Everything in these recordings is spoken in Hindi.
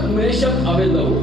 शद्रक मेशक अबेदनगो,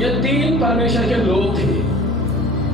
ये तीन परमेश्वर के लोग थे।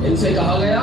इनसे कहा गया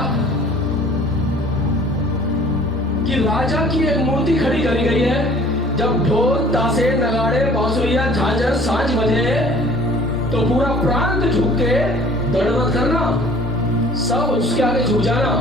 कि राजा की एक मूर्ति खड़ी करी गई है। जब ढोल तासे नगाड़े बांसुरिया झांझर सांझ बजे तो पूरा प्रांत झुक के दंडवत करना, सब उसके आगे झुक जाना।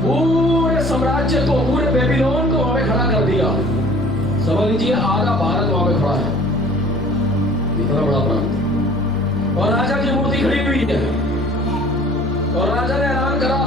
पूरे साम्राज्य को, पूरे बेबीलोन को वहां पे खड़ा कर दिया। समझ लीजिए आधा भारत वहां पे खड़ा है, इतना बड़ा प्रांत। और राजा की मूर्ति खड़ी हुई है और राजा ने ऐलान करा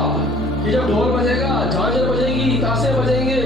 कि जब ढोल बजेगा, झांझर बजेगी, तासे बजेंगे,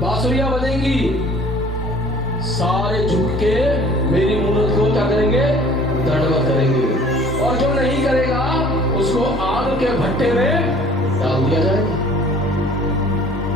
बांसुरियां बजेंगी, सारे झुक के मेरी मूर्त को क्या करेंगे? दंडवत करेंगे। और जो नहीं करेगा उसको आग के भट्टे में डाल दिया जाएगा।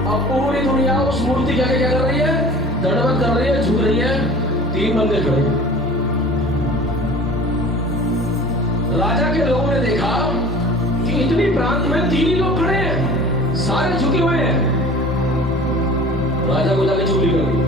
अब पूरी दुनिया उस मूर्ति के आगे क्या कर रही है? दंडवत कर रही है, झुक रही है। तीन बंदे खड़े हैं। राजा के लोगों ने देखा कि इतनी प्रांत में तीन ही लोग खड़े हैं, सारे झुके हुए हैं। राजा को जाके चुगली कर दी।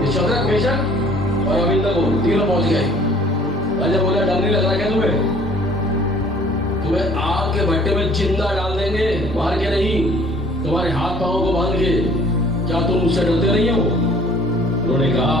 ये शद्रक मेशक और अबेदनगो तीनों पहुंच गए। राजा बोला डर नहीं लग रहा क्या तुम्हें? तुम्हें आग के भट्टे में जिंदा डाल देंगे, मार के नहीं, तुम्हारे हाथ पांवों को बांध के। क्या तुम मुझसे डरते नहीं हो? उन्होंने कहा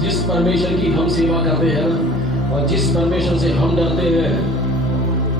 जिस परमेश्वर की हम सेवा करते हैं ना, और जिस परमेश्वर से हम डरते हैं,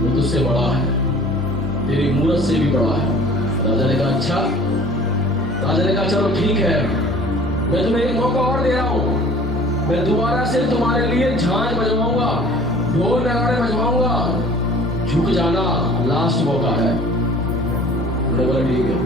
वो तुझसे बड़ा है, तेरी मूरत से भी बड़ा है। राजा ने कहा अच्छा। राजा ने कहा चलो ठीक है, मैं तुम्हें एक मौका और दे रहा हूं। मैं दोबारा से तुम्हारे लिए झांझ बजवाऊंगा, ढोल नगाड़े बजवाऊंगा, झुक जाना, लास्ट मौका है। उन्होंने बोला ठीक है।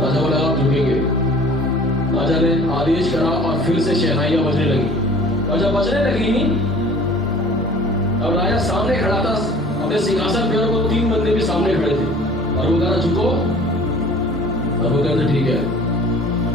राजा बोला आप झुकेंगे। राजा ने आदेश करा और फिर से शहनाइयां बजने लगी। और जब बजने लगी, अब राजा सामने खड़ा था अपने सिंहासन पे, और वो तीन बंदे भी सामने खड़े थे। और वो कह रहा झुको, और वो कहते ठीक है।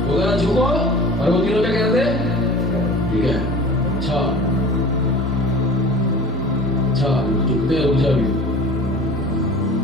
वो कह रहा झुको, और वो तीनों क्या कहते? ठीक है। अच्छा अच्छा, झुकते रुक जा भी।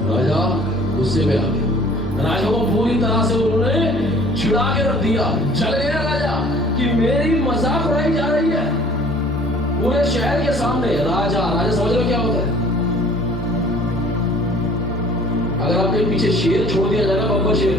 राजा गुस्से में आ गया। राजा को पूरी तरह से उन्होंने छिड़ा के रख दिया। जल गया राजा कि मेरी मजाक उड़ाई जा रही है पूरे शहर के सामने। राजा समझ लो क्या होता है? अगर आपके पीछे शेर छोड़ दिया जाए ना, बब्बर शेर,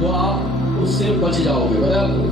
तो आप उससे बच जाओगे। पता है आपको?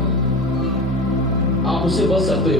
आप उससे बच सकते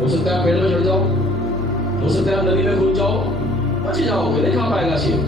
हो सकता है आप पेड़ में चढ़ जाओ, हो सकता है आप नदी में कूद जाओ, बच जाओगे, नहीं खा पाएगा शेर।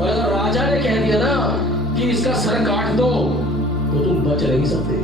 और अगर राजा ने कह दिया ना कि इसका सर काट दो, तो तुम बच नहीं सकते।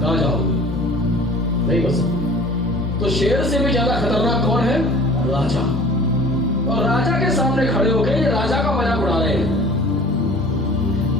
कहां जाओगे? नहीं बच सकते। तो शेर से भी ज्यादा खतरनाक कौन है? राजा। और राजा के सामने खड़े होकर ये राजा का मजाक उड़ा रहे हैं।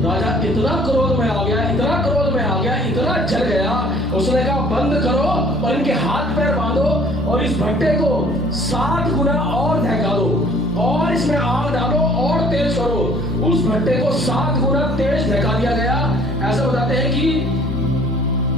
राजा इतना क्रोध में आ गया, इतना क्रोध में आ गया, इतना जल गया, उसने कहा बंद करो और इनके हाथ पैर बांधो और इस भट्टे को 7 गुना और दहका दो और इसमें आग डालो और तेज करो। उस भट्टे को 7 गुना तेज दहका दिया गया। ऐसा बताते हैं कि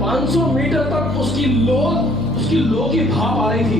500 मीटर तक उसकी लो की भाप आ रही थी,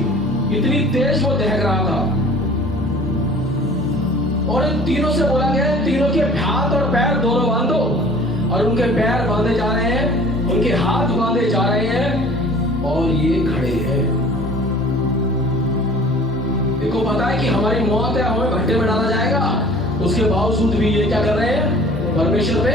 इतनी तेज वो दहक रहा था। और इन तीनों से बोला गया तीनों के हाथ और पैर दोनों बांधो, और उनके पैर बांधे जा रहे हैं, उनके हाथ बांधे जा रहे हैं और ये खड़े हैं। देखो पता है कि हमारी मौत है, हमें भट्टे में डाला जाएगा, उसके बावजूद भी ये क्या कर रहे हैं? परमेश्वर पे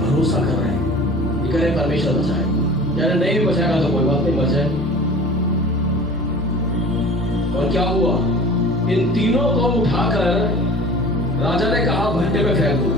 भरोसा कर रहे हैं। ये कह रहे परमेश्वर बचाए, यानी नहीं भी बचाएगा तो कोई बात नहीं, बच जाए। और क्या हुआ? इन तीनों को उठाकर राजा ने कहा भट्टे में फेंक दो।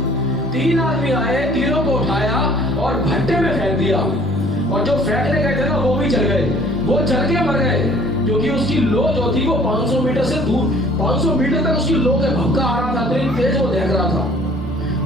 3 आदमी आए, तीनों को उठाया और भट्टे में फेंक दिया। और जो फेंकने गए थे ना, वो भी जल गए, वो जल के मर गए, क्योंकि उसकी लो जो थी वो 500 मीटर से दूर, 500 मीटर तक उसकी लो के भपका आ रहा था, इतनी तेज वो देख रहा था।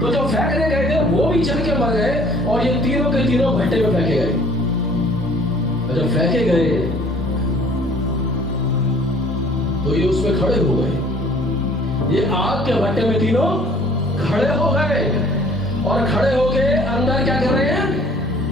तो जो फेंकने गए थे वो भी जल के मर गए, और ये तीनों के तीनों भट्टे में फेंके गए। और जब फेंके गए तो ये उसमें खड़े हो गए। ये आग के भट्टे में तीनों खड़े हो गए, और खड़े होके अंदर क्या कर रहे हैं?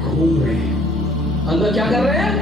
घूम रहे हैं। अंदर क्या कर रहे हैं?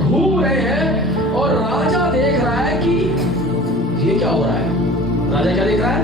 घूम रहे हैं। और राजा देख रहा है कि ये क्या हो रहा है। राजा क्या देख रहा है?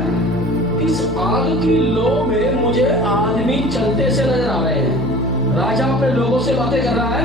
इस आग की लो में मुझे आदमी चलते से नजर आ रहे हैं। राजा अपने लोगों से बातें कर रहा है,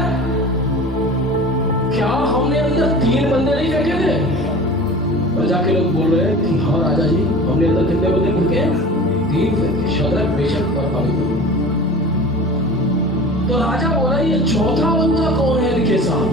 क्या हमने अंदर 3 बंदे नहीं फेंके थे? प्रजा के लोग बोल रहे हैं कि हाँ राजा जी, हमने अंदर कितने बंदे फेंके? 3 फेंके, शद्रक मेशक और अबेदनगो। तो राजा बोला ये चौथा बंदा कौन है इनके साथ?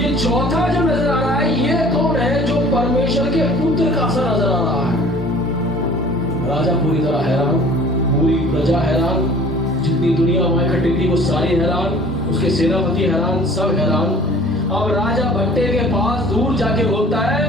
ये चौथा जो नजर आ रहा है ये कौन है जो परमेश्वर के पुत्र का सा नजर आ रहा है? राजा पूरी तरह हैरान, पूरी प्रजा हैरान, जितनी दुनिया वहां इकट्ठी थी वो सारी हैरान, उसके सेनापति हैरान, सब हैरान। अब राजा भट्टे के पास दूर जाके बोलता है,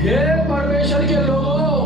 हे परमेश्वर के लोगों,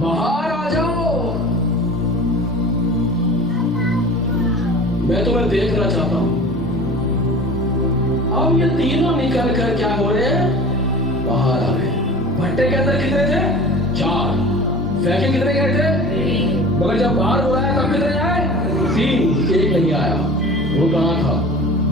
बाहर आ जाओ, मैं तुम्हें देखना चाहता हूं। अब ये तीनों निकल कर क्या हो रहे हैं? बाहर आ गए। भट्टे के अंदर कितने थे? 4। फेंके कितने गए थे? मगर जब बाहर बुलाया तब कितने आए? 3। एक नहीं आया। वो कहाँ था?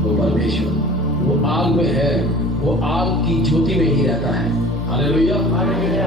वो परमेश्वर, वो आग में है, वो आग की ज्योति में ही रहता है। हालेलुया।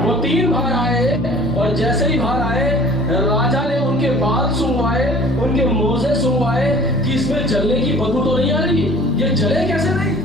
वो 3 बाहर आए और जैसे ही बाहर आए राजा ने उनके बाल सुंघवाए, उनके मोजे सुंघवाए कि इसमें जलने की बदबू तो नहीं आ रही, ये जले कैसे नहीं?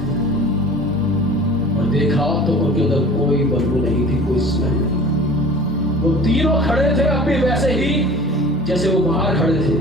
और देखा तो उनके अंदर कोई बदबू नहीं थी, कोई स्मेल नहीं। वो तीनों खड़े थे अभी वैसे ही जैसे वो बाहर खड़े थे,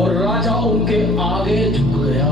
और राजा उनके आगे झुक गया।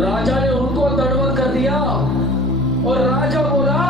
राजा ने उनको दंडवत कर दिया और राजा बोला,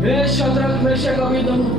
हे शद्रक मेशक अबेदनगो,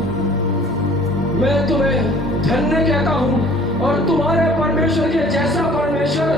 मैं तुम्हें धन्य कहता हूं और तुम्हारे परमेश्वर के जैसा परमेश्वर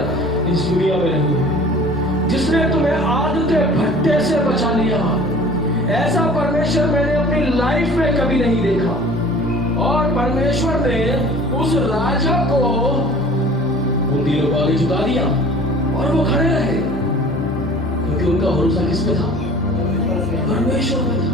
इस दुनिया में नहीं है, जिसने तुम्हें आग के भट्टे से बचा लिया। ऐसा परमेश्वर मैंने अपनी लाइफ में कभी नहीं देखा। और परमेश्वर ने उस राजा को उन तीनों को आगे झुका दिया और वो खड़े रहे, क्योंकि उनका भरोसा किस पे था? परमेश्वर पे था।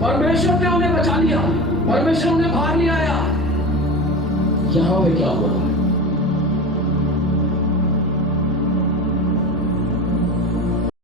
परमेश्वर ने उन्हें बचा लिया, परमेश्वर ने बाहर ले आया। यहां पे क्या हुआ?